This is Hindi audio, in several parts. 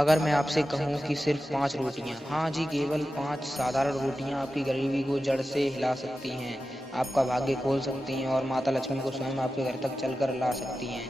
अगर मैं आपसे कहूँ कि सिर्फ 5 रोटियाँ, हाँ जी, केवल 5 साधारण रोटियाँ आपकी गरीबी को जड़ से हिला सकती हैं, आपका भाग्य खोल सकती हैं और माता लक्ष्मी को स्वयं आपके घर तक चलकर ला सकती हैं,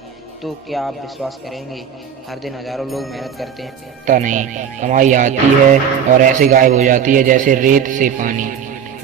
तो क्या आप विश्वास करेंगे? हर दिन हज़ारों लोग मेहनत करते हैं, दिखता नहीं, कमाई आती है और ऐसे गायब हो जाती है जैसे रेत से पानी।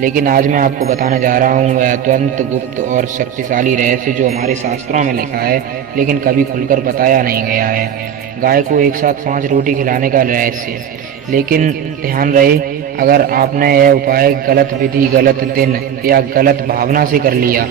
लेकिन आज मैं आपको बताने जा रहा हूँ वह अत्यंत गुप्त और शक्तिशाली रहस्य जो हमारे शास्त्रों में लिखा है, लेकिन कभी खुलकर बताया नहीं गया है। गाय को एक साथ 5 रोटी खिलाने का रहस्य। लेकिन ध्यान रहे, अगर आपने यह उपाय गलत विधि, गलत दिन या गलत भावना से कर लिया,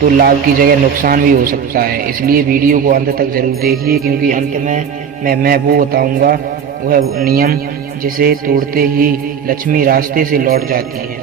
तो लाभ की जगह नुकसान भी हो सकता है। इसलिए वीडियो को अंत तक जरूर देखिए, क्योंकि अंत में मैं वो बताऊंगा, वह नियम जिसे तोड़ते ही लक्ष्मी रास्ते से लौट जाती है।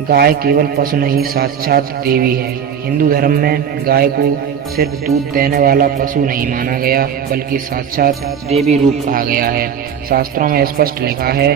गाय केवल पशु नहीं, साक्षात देवी है। हिंदू धर्म में गाय को सिर्फ दूध देने वाला पशु नहीं माना गया, बल्कि साक्षात देवी रूप कहा गया है। शास्त्रों में स्पष्ट लिखा है,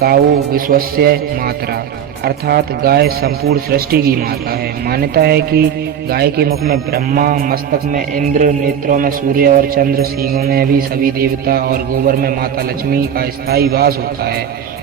गावो विश्वस्य मातरा, अर्थात गाय संपूर्ण सृष्टि की माता है। मान्यता है कि गाय के मुख में ब्रह्मा, मस्तक में इंद्र, नेत्रों में सूर्य और चंद्र, सींगों में भी सभी देवता और गोबर में माता लक्ष्मी का स्थायी वास होता है।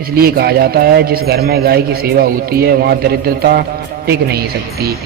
इसलिए कहा जाता है, जिस घर में गाय की सेवा होती है वहाँ दरिद्रता टिक नहीं सकती।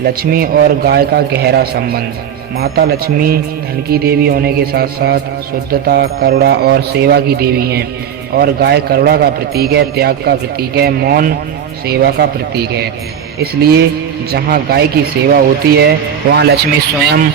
लक्ष्मी और गाय का गहरा संबंध। माता लक्ष्मी धन की देवी होने के साथ साथ शुद्धता, करुणा और सेवा की देवी हैं, और गाय करुणा का प्रतीक है, त्याग का प्रतीक है, मौन सेवा का प्रतीक है। इसलिए जहाँ गाय की सेवा होती है वहाँ लक्ष्मी स्वयं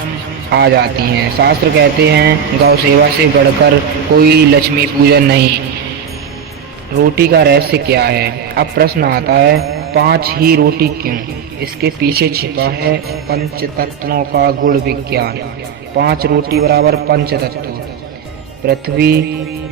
आ जाती हैं। शास्त्र कहते हैं, गौ सेवा से बढ़कर कोई लक्ष्मी पूजन नहीं। रोटी का रहस्य क्या है? अब प्रश्न आता है, 5 ही रोटी क्यों? इसके पीछे छिपा है पंच तत्वों का गुण विज्ञान। 5 रोटी बराबर पंच तत्व, पृथ्वी,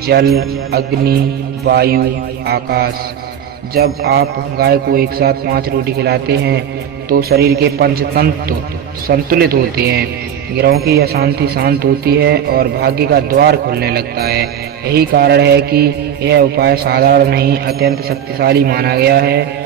जल, अग्नि, वायु, आकाश। जब आप गाय को एक साथ 5 रोटी खिलाते हैं तो शरीर के पंचतंत्र संतुलित होते हैं, ग्रहों की अशांति शांत होती है और भाग्य का द्वार खुलने लगता है। यही कारण है कि यह उपाय साधारण नहीं, अत्यंत शक्तिशाली माना गया है।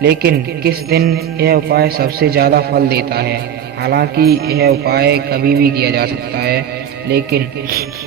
लेकिन किस दिन यह उपाय सबसे ज़्यादा फल देता है? हालांकि यह उपाय कभी भी किया जा सकता है, लेकिन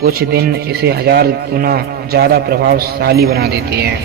कुछ दिन इसे 1000 गुना ज़्यादा प्रभावशाली बना देते हैं।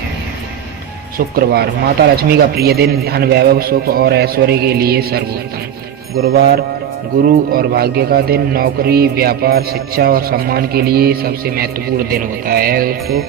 शुक्रवार, माता लक्ष्मी का प्रिय दिन, धन, वैभव, सुख और ऐश्वर्य के लिए सर्वोत्तम। गुरुवार, गुरु और भाग्य का दिन, नौकरी, व्यापार, शिक्षा और सम्मान के लिए सबसे महत्वपूर्ण दिन होता है दोस्तों।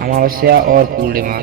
अमावस्या और पूर्णिमा,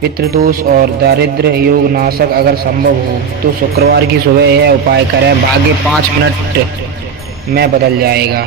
पितृदोष और दारिद्र्य योग नाशक। अगर संभव हो तो शुक्रवार की सुबह यह उपाय करें, भाग्य 5 मिनट में बदल जाएगा।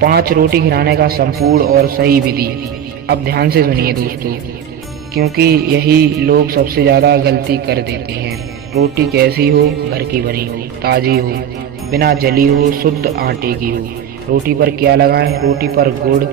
5 रोटी खिलाने का संपूर्ण और सही विधि। अब ध्यान से सुनिए दोस्तों, क्योंकि यही लोग सबसे ज़्यादा गलती कर देते हैं। रोटी कैसी हो? घर की बनी हो, ताज़ी हो, बिना जली हो, शुद्ध आटे की हो। रोटी पर क्या लगाएं? रोटी पर गुड़,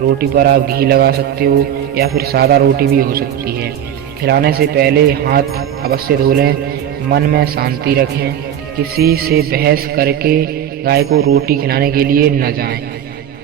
रोटी पर आप घी लगा सकते हो, या फिर सादा रोटी भी हो सकती है। खिलाने से पहले हाथ अवश्य धो लें, मन में शांति रखें, किसी से बहस करके गाय को रोटी खिलाने के लिए न जाएं।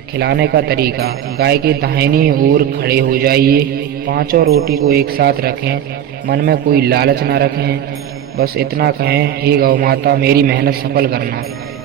खिलाने का तरीका, गाय के दाहिनी ओर खड़े हो जाइए, 5 रोटी को एक साथ रखें, मन में कोई लालच ना रखें, बस इतना कहें, हे गौ माता, मेरी मेहनत सफल करना,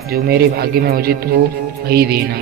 जो मेरे भाग्य में उचित हो वही देना।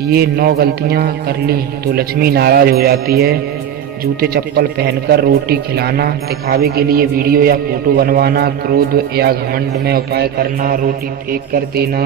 ये 9 गलतियां कर ली तो लक्ष्मी नाराज हो जाती है। जूते चप्पल पहनकर रोटी खिलाना, दिखावे के लिए वीडियो या फोटो बनवाना, क्रोध या घमंड में उपाय करना, रोटी फेंक कर देना,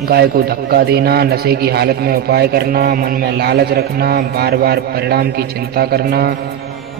गाय को धक्का देना, नशे की हालत में उपाय करना, मन में लालच रखना, बार बार परिणाम की चिंता करना,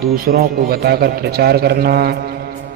दूसरों को बताकर प्रचार करना,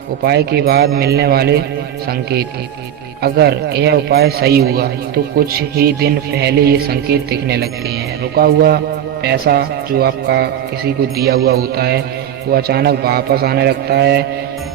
उपाय के बाद मिलने वाले संकेत। अगर यह उपाय सही हुआ तो कुछ ही दिन पहले ये संकेत दिखने लगते हैं। रुका हुआ पैसा जो आपका किसी को दिया हुआ होता है वो अचानक वापस आने लगता है,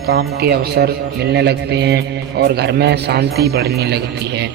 काम के अवसर मिलने लगते हैं और घर में शांति बढ़ने लगती है।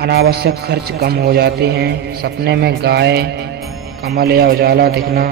अनावश्यक खर्च कम हो जाते हैं। सपने में गाय, कमल या उजाला दिखना,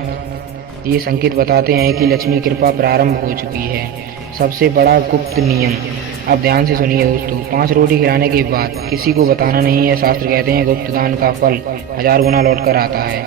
ये संकेत बताते हैं कि लक्ष्मी कृपा प्रारंभ हो चुकी है। सबसे बड़ा गुप्त नियम। अब ध्यान से सुनिए दोस्तों, 5 रोटी खिलाने के बाद किसी को बताना नहीं है। शास्त्र कहते हैं, गुप्त दान का फल 1000 गुना लौट कर आता है।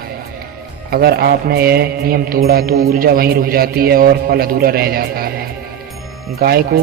अगर आपने यह नियम तोड़ा तो ऊर्जा वहीं रुक जाती है और फल अधूरा रह जाता है। गाय को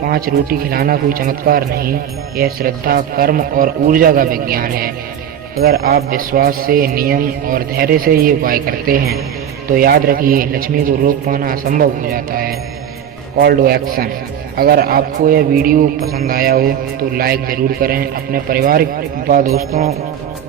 5 रोटी खिलाना कोई चमत्कार नहीं, यह श्रद्धा, कर्म और ऊर्जा का विज्ञान है। अगर आप विश्वास से, नियम और धैर्य से ये उपाय करते हैं तो याद रखिए, लक्ष्मी को रोक पाना असंभव हो जाता है। Call to action. अगर आपको यह वीडियो पसंद आया हो तो लाइक ज़रूर करें, अपने परिवार व दोस्तों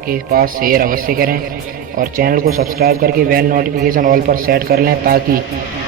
के पास शेयर अवश्य करें और चैनल को सब्सक्राइब करके बेल नोटिफिकेशन ऑल पर सेट कर लें, ताकि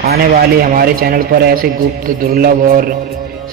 आने वाले हमारे चैनल पर ऐसे गुप्त, दुर्लभ और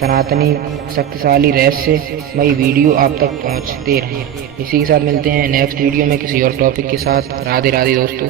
सनातनी शक्तिशाली रहस्यमयी वीडियो आप तक पहुंचते रहें। इसी के साथ मिलते हैं नेक्स्ट वीडियो में किसी और टॉपिक के साथ। राधे राधे दोस्तों।